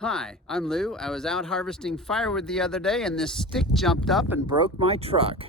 Hi, I'm Lou. I was out harvesting firewood the other day and this stick jumped up and broke my truck.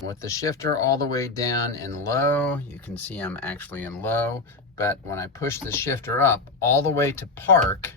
With the shifter all the way down in low, you can see I'm actually in low, but when I push the shifter up all the way to park,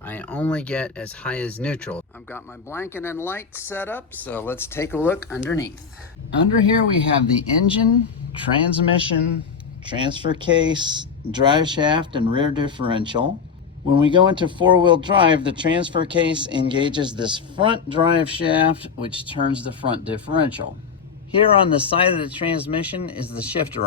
I only get as high as neutral. I've got my blanket and lights set up, so let's take a look underneath. Under here we have the engine, transmission, transfer case, drive shaft, and rear differential. When we go into four-wheel drive, the transfer case engages this front drive shaft, which turns the front differential. Here on the side of the transmission is the shifter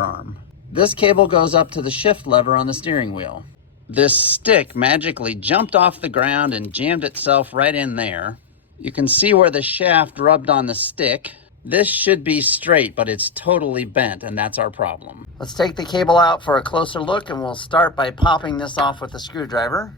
arm. This cable goes up to the shift lever on the steering wheel. This stick magically jumped off the ground and jammed itself right in there. You can see where the shaft rubbed on the stick. This should be straight, but it's totally bent, and that's our problem. Let's take the cable out for a closer look, and we'll start by popping this off with a screwdriver.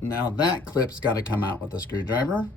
Now that clip's got to come out with a screwdriver.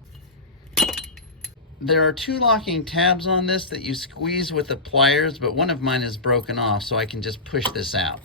There are two locking tabs on this that you squeeze with the pliers, but one of mine is broken off, so I can just push this out.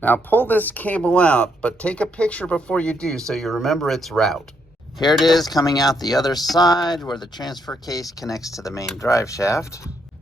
Now pull this cable out, but take a picture before you do so you remember its route. Here it is coming out the other side where the transfer case connects to the main drive shaft.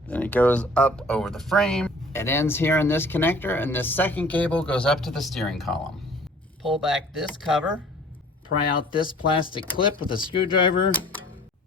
Then it goes up over the frame. It ends here in this connector, and this second cable goes up to the steering column. Pull back this cover, pry out this plastic clip with a screwdriver,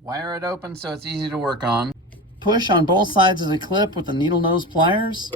wire it open so it's easy to work on. Push on both sides of the clip with the needle nose pliers,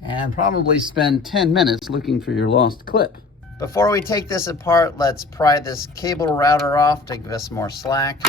and probably spend 10 minutes looking for your lost clip. Before we take this apart, let's pry this cable router off to give us more slack.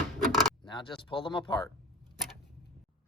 Now just pull them apart.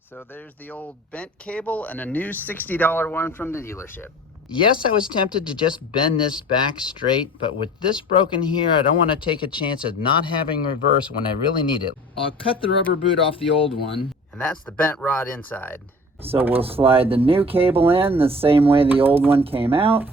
So there's the old bent cable and a new $60 one from the dealership. Yes, I was tempted to just bend this back straight, but with this broken here, I don't want to take a chance of not having reverse when I really need it. I'll cut the rubber boot off the old one, and that's the bent rod inside. So we'll slide the new cable in the same way the old one came out.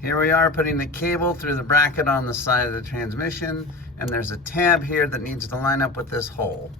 Here we are putting the cable through the bracket on the side of the transmission, and there's a tab here that needs to line up with this hole.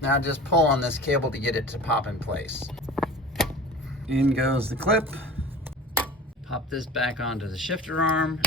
Now just pull on this cable to get it to pop in place. In goes the clip. Pop this back onto the shifter arm.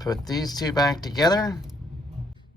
Put these two back together.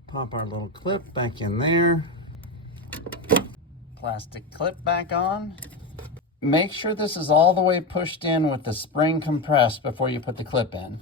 Pop our little clip back in there. Plastic clip back on. Make sure this is all the way pushed in with the spring compressed before you put the clip in.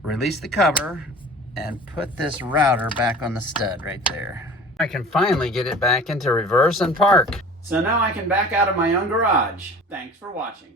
Release the cover and put this router back on the stud right there. I can finally get it back into reverse and park. So now I can back out of my own garage. Thanks for watching.